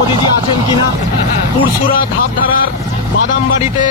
মোদিজি আছেন কিনা। পুরসুরা ধাপধারার বাদামবাড়িতে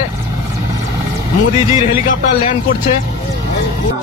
মোদিজির হেলিকপ্টার ল্যান্ড করছে।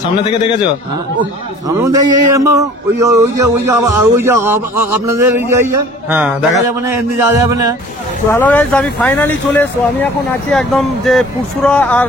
সামনে থেকে দেখেছো? আপনাদের হ্যাঁ, দেখা যাবে না, এমনি যাওয়া যাবে না। তো হ্যালো গাইস, আমি ফাইনালি চলে এসো। আমি এখন আছি একদম যে পুরসুরা আর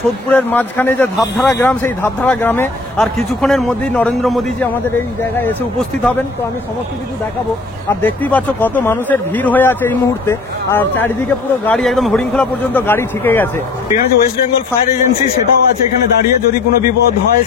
সোদপুরের মাঝখানে যে ধাপধারা গ্রাম, সেই ধাপধারা গ্রামে। আর কিছুক্ষণের মধ্যেই নরেন্দ্র মোদীজি আমাদের এই জায়গায় এসে উপস্থিত হবেন। তো আমি সমস্ত কিছু দেখাবো। আর দেখতেই পাচ্ছ কত মানুষের ভিড় হয়ে আছে এই মুহূর্তে। আর চারিদিকে পুরো গাড়ি, একদম হরিণখোলা পর্যন্ত গাড়ি ঠিকে গেছে। এখানে যে ওয়েস্ট বেঙ্গল ফায়ার এজেন্সি, সেটাও আছে এখানে দাঁড়িয়ে, যদি কোনো বিপদ হয়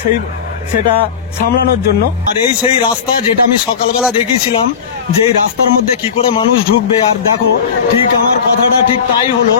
সেটা সামলানোর জন্য। আর এই সেই রাস্তা যেটা আমি সকালবেলা দেখিয়েছিলাম, যে এই রাস্তার মধ্যে কি করে মানুষ ঢুকবে। আর দেখো, ঠিক আমার কথাটা ঠিক তাই হলো।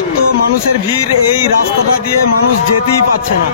এত মানুষের ভিড়, এই রাস্তাটা দিয়ে মানুষ যেতেই পারছে না।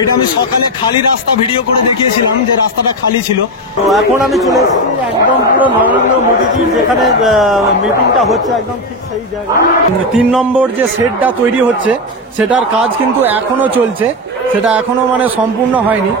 এটা আমি সকালে খালি রাস্তা ভিডিও করে দেখিয়েছিলাম, যে রাস্তাটা খালি ছিল। তো এখন আমি চলে এসেছি একদম পুরো নরেন্দ্র মোদীজির যেখানে মিটিংটা হচ্ছে, একদম ঠিক সেই জায়গায়। 3 নম্বর যে শেডটা তৈরি হচ্ছে, সেটার কাজ কিন্তু এখনো চলছে। সেটা এখনো মানে সম্পূর্ণ হয়নি।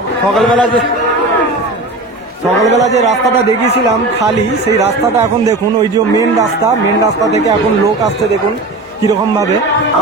সকালবেলা যে রাস্তাটা দেখিয়েছিলাম খালি, সেই রাস্তাটা এখন দেখুন, ওই যে মেন রাস্তা থেকে এখন লোক আসছে, দেখুন কিরকম ভাবে।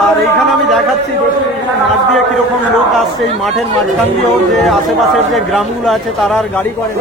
আর এইখানে আমি দেখাচ্ছি, দেখুন এখানে মাঠ দিয়ে কিরকম লোক আসছে। এই মাঠের মাঝখান দিয়েও যে আশেপাশের যে গ্রামগুলো আছে, তারা আর গাড়ি করে।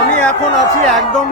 আমি এখন আছি একদম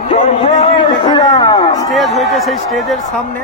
স্টেজ হয়েছে, সেই স্টেজের সামনে।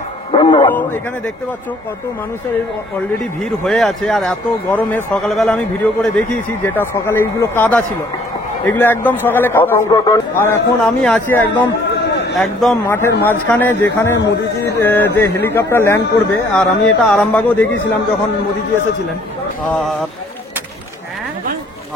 এখানে দেখতে পাচ্ছ কত মানুষের অলরেডি ভিড় হয়ে আছে। আর এত গরমে সকালবেলা আমি ভিডিও করে দেখিয়েছি, যেটা সকালে এইগুলো কাদা ছিল, এগুলো একদম সকালে কাদা ছিল। আর এখন আমি আছি একদম মাঠের মাঝখানে, যেখানে মোদিজির যে হেলিকপ্টার ল্যান্ড করবে। আর আমি এটা আরামবাগেও দেখিয়েছিলাম যখন মোদিজি এসেছিলেন।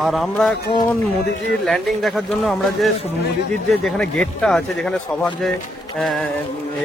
আর আমরা এখন মোদিজির ল্যান্ডিং দেখার জন্য, আমরা যে মোদিজির যেখানে গেটটা আছে, যেখানে সবার যে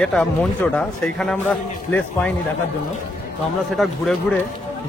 এটা মঞ্চটা, সেইখানে আমরা প্লেস পাইনি দেখার জন্য। তো আমরা সেটা ঘুরে ঘুরে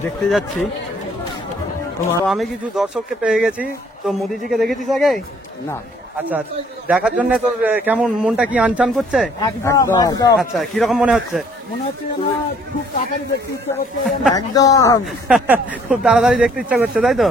দেখতে যাচ্ছি। তো আমি কিছু দর্শককে পেয়ে গেছি। তো মোদিজিকে দেখেছিস আগে? না। আচ্ছা, দেখার জন্য তোর কেমন, মনটা কি আনচান করছে? আচ্ছা, কিরকম মনে হচ্ছে? খুব তাড়াতাড়ি দেখতে ইচ্ছা করছে। একদম খুব তাড়াতাড়ি দেখতে ইচ্ছা করছে, তাই তো?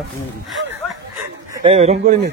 এরকম করিনি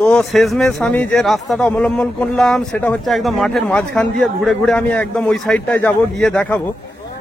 তো। শেষমেশ আমি যে রাস্তাটা অবলম্বন করলাম, সেটা হচ্ছে একদম মাঠের মাঝখান দিয়ে ঘুরে ঘুরে আমি একদম ওই সাইডটায় যাব, গিয়ে দেখাবো,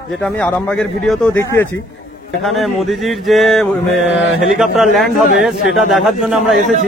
যেটা আমি আরামবাগের ভিডিওতেও দেখিয়েছি। এখানে মোদিজির যে হেলিকপ্টার ল্যান্ড হবে, সেটা দেখার জন্য আমরা এসেছি।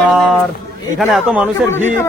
আর এখানে এত মানুষের ভিড়,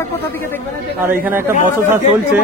আর এখানে একটা বচসা চলছে।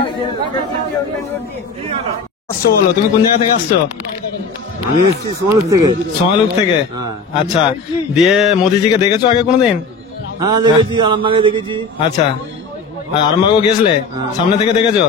আসছো বলো, তুমি কোন জায়গা থেকে আসছো? আমি এসেছি সোনালুক থেকে। আচ্ছা, দিয়ে মোদিজিকে দেখেছো আগে কোনোদিন? হ্যাঁ, দেখেছি, আরামবাগে দেখেছি। আচ্ছা, আরামবাগও গেছলে? সামনে থেকে দেখেছো?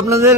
আপনাদের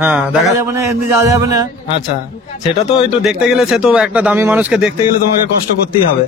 হ্যাঁ, দেখা যাবে না, এমনি যাওয়া যাবে না। আচ্ছা, সেটা তো একটু দেখতে গেলে, সে তো একটা দামি মানুষকে দেখতে গেলে তোমাকে কষ্ট করতেই হবে।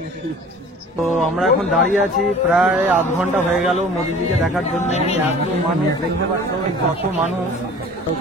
তো আমরা এখন দাঁড়িয়ে আছি, প্রায় আধ ঘন্টা হয়ে গেল মোদিজিকে দেখার জন্য। এত মানুষ, দেখতে পাচ্ছ কত মানুষ।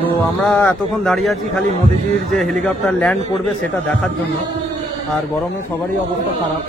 তো আমরা এতক্ষণ দাঁড়িয়ে আছি খালি মোদিজির যে হেলিকপ্টার ল্যান্ড করবে, সেটা দেখার জন্য। আর গরমে সবারই অবস্থা খারাপ।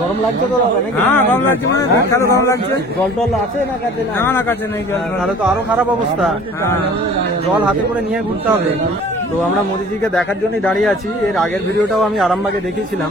গরম লাগছে তো? হ্যাঁ, গরম লাগছে, মানে গরম লাগছে। জল টল আছে না কাছে? না, কাছে নেই। তাহলে তো আরো খারাপ অবস্থা। জল হাতে করে নিয়ে ঘুরতে হবে। তো আমরা মোদিজিকে দেখার জন্যই দাঁড়িয়ে আছি। এর আগের ভিডিওটাও আমি আরামবাগে দেখিয়েছিলাম,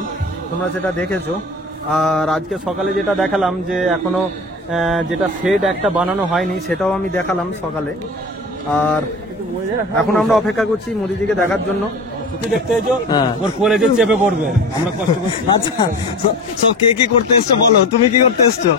তোমরা সেটা দেখেছো। আর আজকে সকালে যেটা দেখালাম, যে এখনো যেটা শেড একটা বানানো হয়নি, সেটাও আমি দেখালাম সকালে। আর এখন আমরা অপেক্ষা করছি মোদিজিকে দেখার জন্য। দেখতে এসো, ওর কোলে যে চেপে পড়বে, আমরা কষ্ট করছি। আচ্ছা, সব কে কি করতে এসছো বলো? তুমি কি করতে এসছো?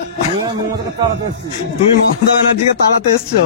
তুমি মমতা ব্যানার্জিকে তাড়াতে এসছো।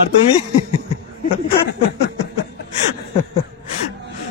আর তুমি?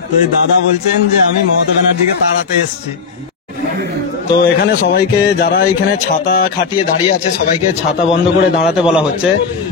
তো এই দাদা বলছেন যে আমি মমতা ব্যানার্জিকে তাড়াতে এসছি। তো এখানে সবাইকে, যারা এখানে ছাতা খাটিয়ে দাঁড়িয়ে আছে, সবাইকে ছাতা বন্ধ করে দাঁড়াতে বলা হচ্ছে।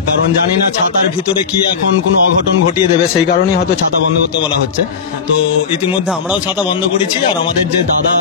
কারণ জানি না ছাতার ভিতরে কি এখন কোনো অঘটন ঘটিয়ে দেবে, সেই কারণেই হয়তো ছাতা বন্ধ করতে বলা হচ্ছে। তো ইতিমধ্যে আমরাও ছাতা বন্ধ করেছি। আর আমাদের যে দাদা,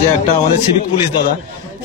যে একটা আমাদের সিভিক পুলিশ দাদা,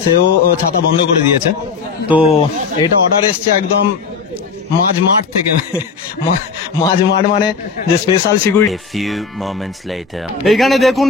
সেও ছাতা বন্ধ করে দিয়েছে। তো এটা অর্ডার এসছে একদম মাঝ মাঠ থেকে। মাঝ মাঠ মানে যে স্পেশাল সিকিউরিটি। এইখানে দেখুন,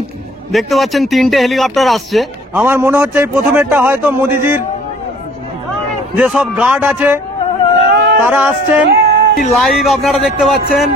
দেখতে পাচ্ছেন 3টে হেলিকপ্টার আসছে। আমার মনে হচ্ছে এই প্রথমেরটা হয়তো মোদিজির যে সব গার্ড আছে তারা আসছেন। লাইভ আপনারা দেখতে পাচ্ছেন,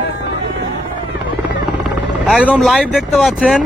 একদম লাইভ দেখতে পাচ্ছেন।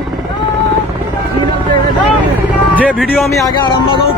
যে ভিডিও আমি আগে আরামবাগেও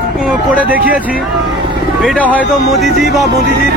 করে দেখিয়েছি, এটা হয়তো মোদিজি বা মোদিজির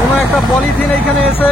কোনো একটা পলিথিন এইখানে এসে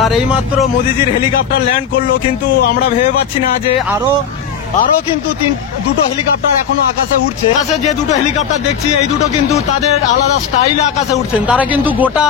আর এইমাত্র মোদিজির হেলিকপ্টার ল্যান্ড করলো, কিন্তু আমরা ভেবে পাচ্ছি না যে আরো কিন্তু দুটো হেলিকপ্টার এখনো আকাশে উঠছে। আকাশে যে দুটো হেলিকপ্টার দেখছি এই দুটো কিন্তু তাদের আলাদা স্টাইলে আকাশে উঠছেন, তারা কিন্তু গোটা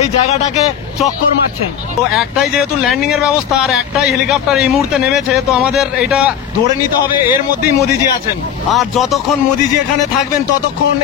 এই জায়গাটাকে চক্কর মারছেন। তো একটাই যেহেতু ল্যান্ডিং এর ব্যবস্থা আর একটাই হেলিকপ্টার এই মুহূর্তে নেমেছে, তো আমাদের এটা ধরে নিতে হবে এর মধ্যেই মোদিজি আছেন। আর যতক্ষণ মোদিজি এখানে থাকবেন ততক্ষণ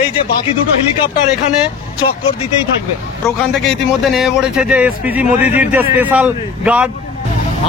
এই যে বাকি দুটো হেলিকপ্টার এখানে চক্কর দিতেই থাকবে। ওখান থেকে ইতিমধ্যে নেমে পড়েছে যে এসপিজি মোদিজির যে স্পেশাল গার্ড।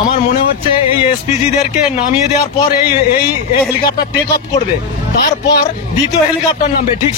আমার মনে হচ্ছে এই এসপিজিদেরকে নামিয়ে দেওয়ার পর এই হেলিকপ্টার টেক অফ করবে, তারপর দ্বিতীয় হেলিকপ্টার নামবে। ঠিক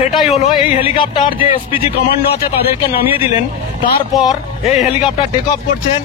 সেটাই হলো এই হেলিকপ্টার যে এসপিজি কমান্ডো আছে তাদেরকে নামিয়ে দিলেন, তারপর এই হেলিকপ্টার টেক অফ করছেন।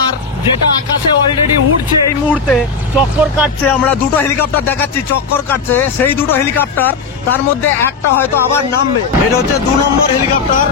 আর যেটা আকাশে অলরেডি উঠছে এই মুহূর্তে চক্কর কাটছে, আমরা দুটো হেলিকপ্টার দেখাচ্ছি চক্কর কাটছে, সেই দুটো হেলিকপ্টার তার মধ্যে একটা হয়তো আবার নামবে। এটা হচ্ছে 2 নম্বর হেলিকপ্টার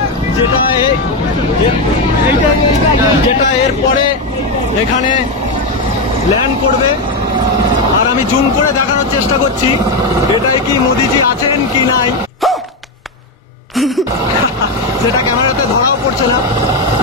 যেটা এরপরে এখানে ল্যান্ড করবে। আর আমি জুম করে দেখানোর চেষ্টা করছি এটাই কি মোদিজি আছেন কি নাই, সেটা ক্যামেরাতে ধরাও পড়ছে না।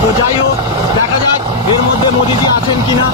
তো যাই হোক, দেখা যাক এর মধ্যে মোদিজি আছেন কিনা।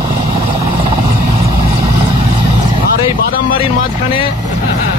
আর এই বাদামবাড়ির মাঝখানে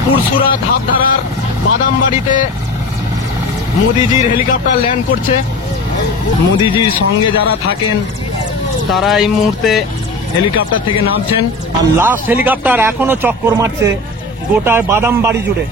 পুরসুরা ধাপধারার বাদামবাড়িতে মোদিজির হেলিকপ্টার ল্যান্ড করছে। মোদিজির সঙ্গে যারা থাকেন তারা এই মুহূর্তে হেলিকপ্টার থেকে নামছেন। আর লাস্ট হেলিকপ্টার এখনো চক্কর মারছে গোটায় বাদামবাড়ি জুড়ে।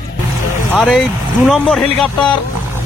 আর এই 2 নম্বর হেলিকপ্টার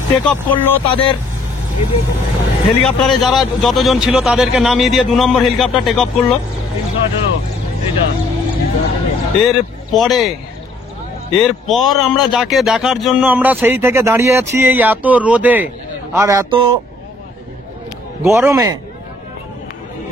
টেক অফ করলো, তাদের হেলিকপ্টারে যারা যতজন ছিল তাদেরকে নামিয়ে দিয়ে 2 নম্বর হেলিকপ্টার টেক অফ করলো। এরপর আমরা যাকে দেখার জন্য আমরা সেই থেকে দাঁড়িয়ে আছি এই এত রোদে আর এত গরমে,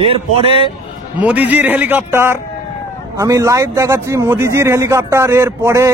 এরপরে মোদিজির হেলিকপ্টার আমি লাইভ দেখাচ্ছি। মোদিজির হেলিকপ্টার এরপরে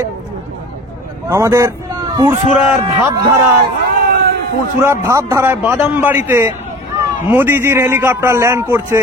আমাদের পুরসুরার ধাপধারায় বাদামবাড়িতে মোদিজির হেলিকপ্টার ল্যান্ড করছে।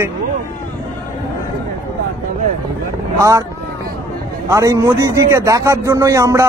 আর এই মোদিজিকে দেখার জন্যই আমরা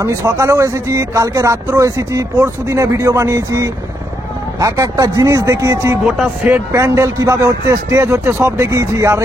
আমি সকালেও এসেছি, কালকে রাত্রেও এসেছি, পরশু দিনে ভিডিও বানিয়েছি, একটা জিনিস দেখিয়েছি, গোটা সেট প্যান্ডেল কিভাবে হচ্ছে, স্টেজ হচ্ছে, সব দেখিয়েছি। আর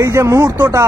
এই যে মুহূর্তটা,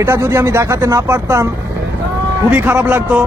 এটা যদি আমি দেখাতে না পারতাম খুবই খারাপ লাগতো।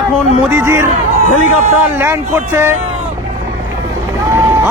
এখন মোদিজির হেলিকপ্টার ল্যান্ড করছে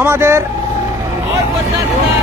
আমাদের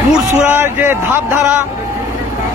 পুরসুরার যে ধাপধারা,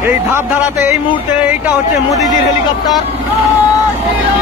এই ধাপধারাতে এই মুহূর্তে এইটা হচ্ছে মোদিজির হেলিকপ্টার।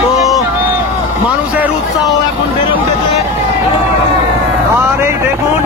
তো মানুষের উৎসাহ এখন বেড়ে উঠেছে। আর এই দেখুন,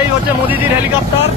এই হচ্ছে মোদিজির হেলিকপ্টার।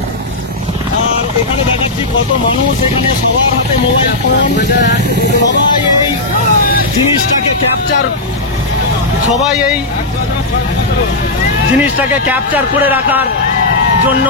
আর এখানে দেখাচ্ছি কত মানুষ, এখানে সবার হাতে মোবাইল ফোন, সবাই এই জিনিসটাকে ক্যাপচার করে রাখার জন্য।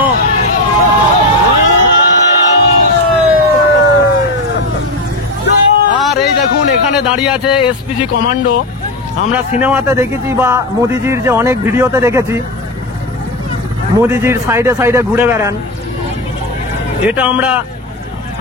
আর এই দেখুন এখানে দাঁড়িয়ে আছে এসপিজি কমান্ডো। আমরা সিনেমাতে দেখেছি বা মোদিজির যে অনেক ভিডিওতে দেখেছি, মোদিজির সাইডে সাইডে ঘুরে বেড়ান।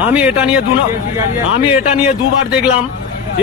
আমি এটা নিয়ে 2বার দেখলাম।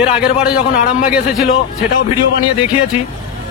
এর আগের বারে যখন আরামবাগে এসেছিল সেটাও ভিডিও বানিয়ে দেখিয়েছি।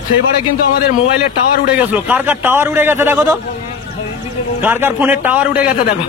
সেইবারে কিন্তু আমাদের মোবাইলের টাওয়ার উড়ে গেছিল। কার টাওয়ার উড়ে গেছে দেখো তো, কার ফোনের টাওয়ার উড়ে গেছে দেখো।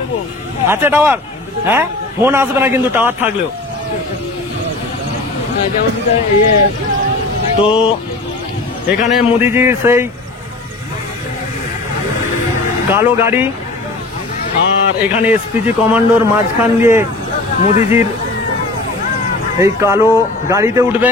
আছে টাওয়ার? হ্যাঁ, ফোন আসবে না কিন্তু টাওয়ার থাকলেও। তো এখানে মোদিজির সেই কালো গাড়ি, আর এখানে এসপিজি কমান্ডোর মাঝখান দিয়ে মোদিজির এই কালো গাড়িতে উঠবে।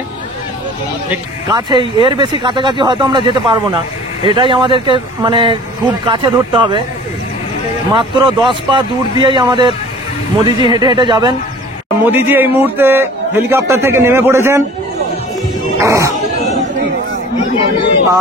কাছেই, এর বেশি কাছাকাছি হয়তো আমরা যেতে পারবো না, এটাই আমাদেরকে মানে খুব কাছে ধরতে হবে। মাত্র 10 পা দূর দিয়েই আমাদের মোদিজি হেঁটে হেঁটে যাবেন। মোদিজি এই মুহূর্তে হেলিকপ্টার থেকে নেমে পড়েছেন,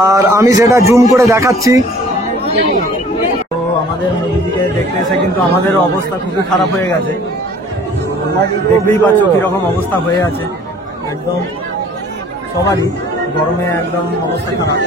আর আমি সেটা জুম করে দেখাচ্ছি। আমাদের মোদিজিকে দেখতে এসে কিন্তু আমাদের অবস্থা খুবই খারাপ হয়ে গেছে। দেখতেই পাচ্ছ কিরকম অবস্থা হয়ে আছে, একদম সবারই গরমে একদম অবস্থা খারাপ।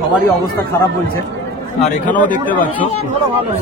সবারই অবস্থা খারাপ বলছে, আর এখানেও দেখতে পাচ্ছ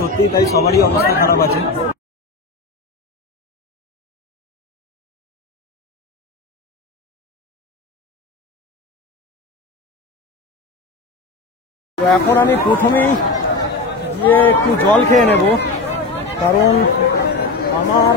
সত্যি তাই সবারই অবস্থা খারাপ আছে। তো এখন আমি প্রথমেই গিয়ে একটু জল খেয়ে নেব, কারণ আমার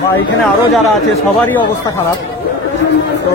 বা এখানে আরও যারা আছে সবারই অবস্থা খারাপ। তো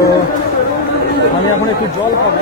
আমি এখন একটু জল খাবো।